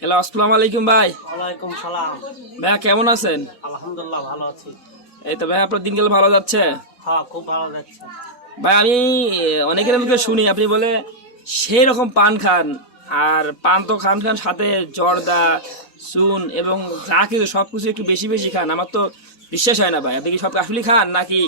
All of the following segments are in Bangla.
হ্যালো, আসসালামু আলাইকুম ভাই। ওয়ালাইকুম সালাম। ভাইয়া কেমন আছেন? আলহামদুলিল্লাহ ভালো আছি। এই তো ভাই, আপনার দিনকাল ভালো যাচ্ছে? হ্যাঁ, খুব ভালো যাচ্ছে। ভাই আমি অনেকের মুখে শুনি আপনি বলে সেই রকম পান খান, আর পান তো খান খান সাথে জর্দা, চুন এবং যা কিছু সব কিছু একটু বেশি বেশি খান। আমার তো বিশ্বাস হয় না ভাই, আপনি কি সব আসলে খান নাকি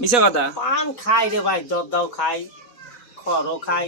মিশা কথা? পান খাই রে ভাই, জর্দাও খাই, খড়ও খাই,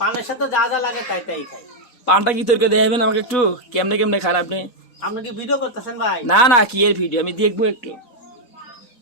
পানের সাথে যা যা লাগে তাই তাই খাই। পানটা কি তোরকে দেখাবেন আমাকে একটু, কেমনে কেমনে খান আপনি? আপনি কি ভিডিও করতেছেন ভাই? না না, কি এর ভিডিও, আমি দেখবো একটু।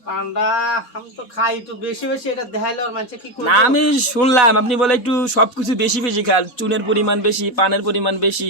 পানটা আমি তো খাই একটু বেশি বেশি, এটা দেখাইলে আর মানুষ কি না, করবে? আমি শুনলাম আপনি বলে একটু সবকিছু বেশি বেশি খান, চুনের পরিমাণ বেশি, পানের পরিমাণ বেশি।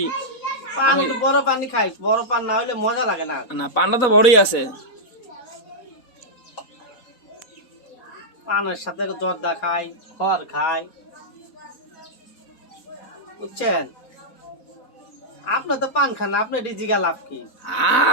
পান একটু বড় পানি খাই, বড় পান না হলে মজা লাগে না। না, পানটা তো বড়ই আছে। পানের সাথে জর্দা খাই, খড় খাই, বুঝছেন? আপনার তো পান খান, আপনি ডিজিগা লাভ কি?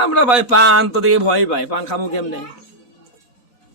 আমরা ভাই পান তো দেখে ভয় পাই, পান খামু কেমনে?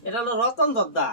এটা হলো রতন জর্দা,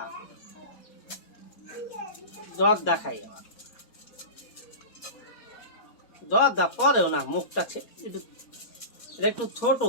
জর্দা খাই। জর্দা পরেও না, মুখটা একটু ছোট।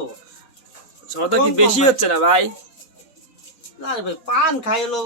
ছোট কি কম কম বেশি ভাই। হচ্ছে না ভাই? না রে ভাই, পান খাই হলো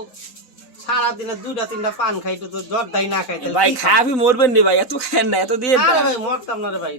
সারাদিনে 2-3টা পান খাই, তো জর্দাই না খাই তাহলে ভাই কি খাই খাবো? আপনি মরবেন নি ভাই, এত খান না, এত দিয়ে না রে ভাই, মরতাম না রে ভাই।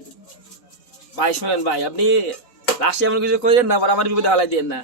ভাই শুনেন ভাই, আপনি লাস্টে এমন কিছু করেন না, আবার আমার বিপদে হালাই দিয়েন না।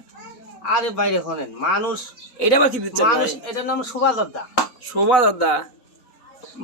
আরে বাইরে শোনেন, মানুষ এটা আবার কি দিচ্ছেন মানুষ ভাই? এটার নাম শোভা জর্দা। শোভা দাদা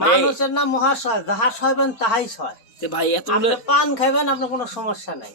ভাই, মানুষের নাম মহাশয়, যাহা সয়বেন তাহাই সয়। তে ভাই এতগুলো, আপনি পান খাইবেন, আপনার কোনো সমস্যা নাই।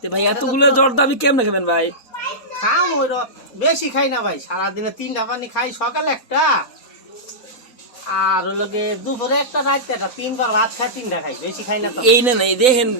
তে ভাই এতগুলো জর্দা আপনি কেমনে খাবেন ভাই? খাম ওই বেশি খাই না ভাই, সারাদিনে 3টা পানি খাই, সকালে একটা, আর ওই লোকে দুপুরে একটা, রাতে একটা, 3বার ভাত খাই, 3টা খাই, বেশি খাই না তো। এই না এই দেখেন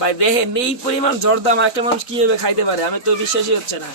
ভাই, দেখেন এই পরিমাণ জর্দা আমার একটা মানুষ কিভাবে খাইতে পারে, আমি তো বিশ্বাসই হচ্ছে না।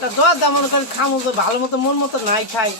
তা জর্দা মনে করেন খামো তো ভালো মতো, মন মতো নাই খাই,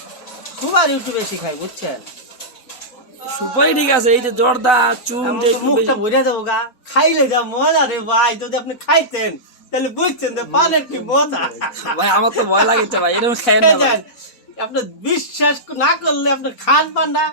সুগার একটু বেশি খাই, বুঝছেন? সুপারি ঠিক আছে, এই যে জর্দা চুন এমন যে তো একটু মুখটা বেশি- ভরে যাবো গা, খাইলে যা মজা রে ভাই, যদি আপনি খাইতেন তাহলে বুঝছেন যে পানের কি মজা। ভাই আমার তো ভয় লাগছে ভাই, এরকম খাইয়েন না ভাই। আপনি বিশ্বাস না করলে আপনি খান পান্ডা,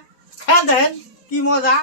খেয়ে দেন কি মজা,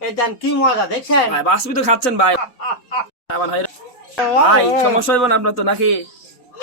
এই দেন কি মজা, দেখছেন? ভাই বাসবি তো খাচ্ছেন ভাই, আবার ভাই ভাই সমস্যা হইব না আপনার তো নাকি?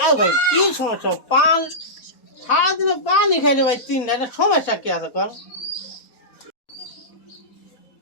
আরে ভাই কি সমস্যা, পান সারাদিনে পানি খাইলে ভাই 3টা, এটা সমস্যা কি আছে কোন?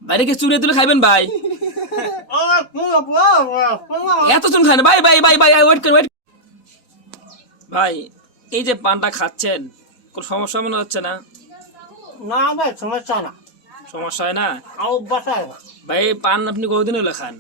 বাইরে কি চুনে তুলে খাইবেন ভাই? ও এত চুন খান ভাই, ভাই ভাই ভাই ওয়েট করেন, ওয়েট। ভাই এই যে পানটা খাচ্ছেন, কোনো সমস্যা মনে হচ্ছে না? না ভাই, সমস্যা না, সমস্যা হয় না অভ্যাস হয় না। ভাই? এই পান আপনি কতদিন হলো খান?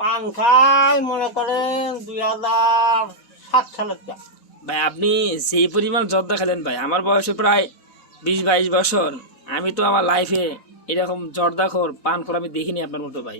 পান খাই মনে করেন 2007 সালের থেকে। ভাই আপনি সেই পরিমাণ জর্দা খেলেন ভাই, আমার বয়সে প্রায় 20-22 বছর, আমি তো আমার লাইফে এরকম জর্দাখোর পান খোর আমি দেখিনি আপনার মতো ভাই।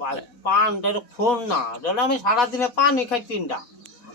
ভাই পানটা একটু ফোন না, তাহলে আমি সারাদিনে পানি খাই 3টা,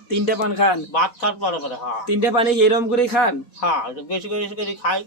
3টা পান খান? ভাত খাওয়ার পরে পরে। হ্যাঁ 3টা পানি কি এরকম করে খান? হ্যাঁ, একটু বেশি করে বেশি করে খাই।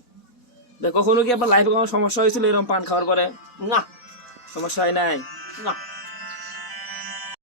ভাই কখনো কি আপনার লাইফে কোনো সমস্যা হয়েছিল এরকম পান খাওয়ার পরে? না সমস্যা হয় নাই? না।